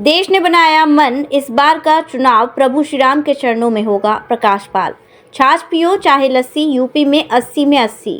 देश ने बनाया मन, इस बार का चुनाव प्रभु श्री राम के चरणों में होगा। प्रकाश पाल। छाछ पियो चाहे लस्सी, यूपी में 80 में 80।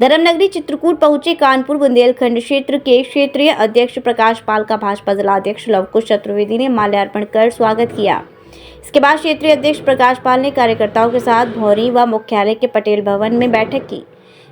धर्मनगरी चित्रकूट पहुंचे कानपुर बुंदेलखंड क्षेत्र के क्षेत्रीय अध्यक्ष प्रकाश पाल का भाजपा जिलाध्यक्ष लवकुश चतुर्वेदी ने माल्यार्पण कर स्वागत किया। इसके बाद क्षेत्रीय अध्यक्ष प्रकाश पाल ने कार्यकर्ताओं के साथ भौरी व मुख्यालय के पटेल भवन में बैठक की।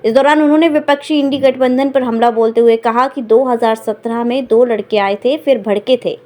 इस दौरान उन्होंने विपक्षी इंडी गठबंधन पर हमला बोलते हुए कहा कि 2017 में 2 लड़के आए थे, फिर भड़के थे।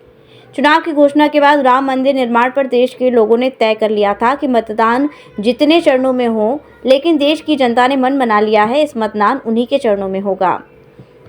चुनाव की घोषणा के बाद राम मंदिर निर्माण पर देश के लोगों ने तय कर लिया था कि मतदान जितने चरणों में हो, लेकिन देश की जनता ने मन बना लिया है, इस मतदान उन्हीं के चरणों में होगा।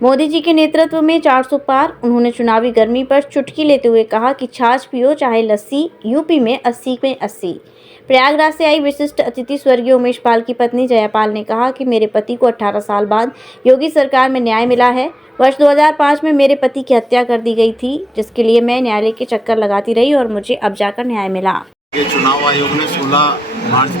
मोदी जी के नेतृत्व में 400 पार। उन्होंने चुनावी गर्मी पर चुटकी लेते हुए कहा कि छाछ पियो चाहे लस्सी, यूपी में 80 में 80। प्रयागराज से आई विशिष्ट अतिथि स्वर्गीय उमेश पाल की पत्नी जयापाल ने कहा कि मेरे पति को 18 साल बाद योगी सरकार में न्याय मिला है। वर्ष 2005 में मेरे पति की हत्या कर दी गई थी, जिसके लिए मैं न्यायालय के चक्कर लगाती रही और मुझे अब जाकर न्याय मिला। चुनाव आयोग ने 16 मार्च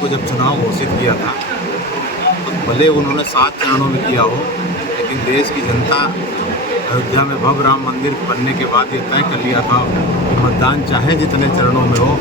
को जब चुनाव घोषित किया था, तो भले उन्होंने 7 चरणों में किया हो, लेकिन देश की जनता अयोध्या में भव्य राम मंदिर बनने के बाद ये तय कर लिया था कि मतदान चाहे जितने चरणों में हो,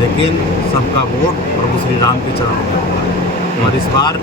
लेकिन सबका वोट प्रभु श्री राम के चरणों में होगा। और इस बार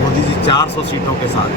मोदी जी 400 सीटों के साथ,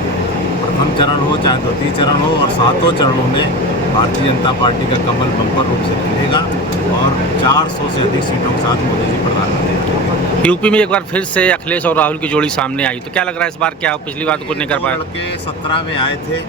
प्रथम चरण हो चाहे द्वितीय चरण हो, और 7 चरणों में भारतीय जनता पार्टी का कमल बम्पर रूप से खिलेगा और 400 से अधिक सीटों के साथ मोदी जी प्रधानमंत्री। यूपी में एक बार फिर से अखिलेश और राहुल की जोड़ी सामने आई, तो क्या लग रहा है इस बार क्या पिछली बार तो कुछ नहीं कर पाए? लड़के 17 में आए थे,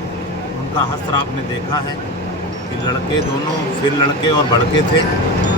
उनका हस्त्र आपने देखा है कि लड़के दोनों फिर लड़के और भड़के थे,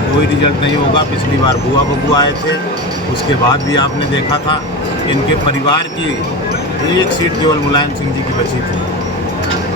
कोई रिजल्ट नहीं होगा। पिछली बार बुआ बबू आए थे, उसके बाद भी आपने देखा था इनके परिवार की 1 सीट केवल मुलायम सिंह जी की बची थी,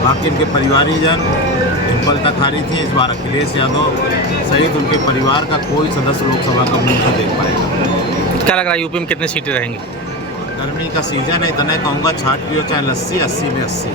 बाकी इनके परिवारी जन डिम्पल तक हारी थी। इस बार अखिलेश यादव सहित उनके परिवार का कोई सदस्य लोकसभा का मुंह नहीं देख पाएगा। क्या लग रहा है यूपी में कितनी सीटें रहेंगी? गर्मी का सीजन है, इतना कहूँगा छाछ पियो चाहे लस्सी, 80 में 80।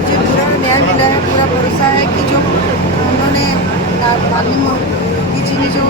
मुझे पूरा न्याय मिला है, पूरा भरोसा है कि जो उन्होंने माननीय मोदी जी ने जो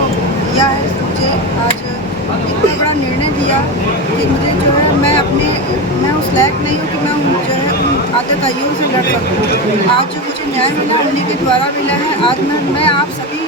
किया है, मुझे आज इतना बड़ा निर्णय दिया कि मुझे जो है मैं उस लायक नहीं हूँ कि मैं जो है उन आतताइयों से लड़ सकूँ। आज जो मुझे न्याय मिला उन्हीं के द्वारा मिला है। आज मैं आप सभी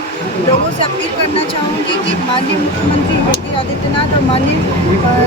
लोगों से अपील करना चाहूँगी कि माननीय मुख्यमंत्री योगी आदित्यनाथ और माननीय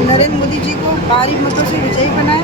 नरेंद्र मोदी जी को भारी मतों से विजयी बनाएं।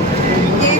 ये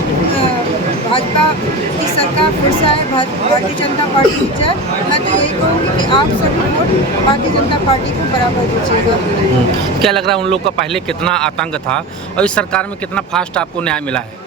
भाजपा की सरकार फिर से आए, भारतीय जनता पार्टी की जय। मैं तो यही कहूँगी कि आप सभी वोट भारतीय जनता पार्टी को बराबर दीजिएगा। क्या लग रहा है उन लोग का पहले कितना आतंक था और इस सरकार में कितना फास्ट आपको न्याय मिला है?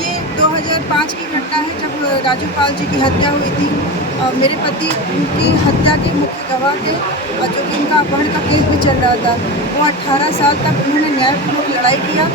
ये 2005 की घटना है जब राजू पाल जी की हत्या हुई थी। मेरे पति की हत्या के मुख्य गवाह थे, जो कि इनका अपहरण का केस भी चल रहा था। वो 18 साल तक उन्होंने न्यायपूर्वक लड़ाई किया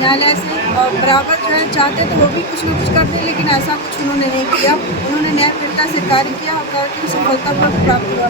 न्यायालय से, और बराबर जो है चाहते तो वो भी कुछ न कुछ करते, लेकिन ऐसा कुछ उन्होंने नहीं किया। उन्होंने न्यायप्रियता से कार्य किया और कार्य सफलता प्राप्त हुआ।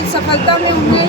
इस सफलता में उन्हें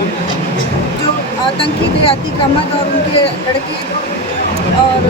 जो आतंकी थे अतिक्रमण और उनके लड़के और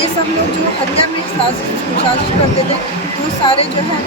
ये सब लोग जो हत्या में साजिश करते थे, तो सारे जो है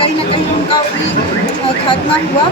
कहीं ना कहीं उनका भी खात्मा हुआ।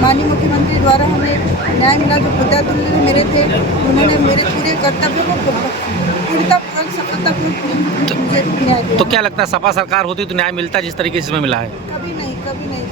माननीय मुख्यमंत्री द्वारा हमें न्याय मिला। जो विद्यार्थी मेरे थे, उन्होंने मेरे पूरे कर्तव्य को पूर्णतः सफलतापूर्वक मुझे न्याय दिया। तो क्या लगता है सपा सरकार होती तो न्याय मिलता जिस तरीके से इसमें मिला है? कभी नहीं, कभी नहीं।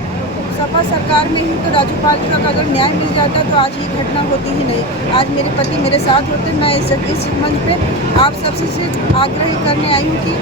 सपा सरकार में ही तो राजू पाल जी का अगर न्याय मिल जाता तो आज ये घटना होती ही नहीं। आज मेरे पति मेरे साथ होते। मैं इस मंच पे आप सबसे से आग्रह करने आई हूँ कि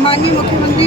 माननीय मुख्यमंत्री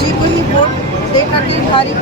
जी को ही वोट दे करके भारी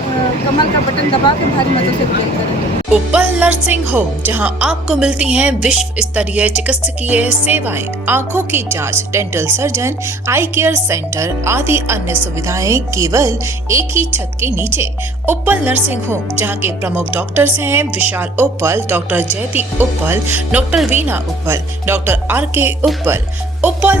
कमल का बटन दबा के भारी मतों से विजयी करें। उपल नर्सिंग होम, जहां आपको मिलती हैं विश्व स्तरीय चिकित्सकीय सेवाएं, आंखों की जांच, डेंटल सर्जन, आई केयर सेंटर आदि अन्य सुविधाएं केवल एक ही छत के नीचे। उपल नर्सिंग होम, जहां के प्रमुख डॉक्टर्स हैं विशाल उप्पल, डॉक्टर जयती उप्पल, डॉक्टर वीना उप्पल, डॉक्टर RK उप्पल। उपल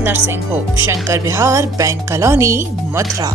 नर्सिंग होम, शंकर विहार, बैंक कॉलोनी, मथुरा।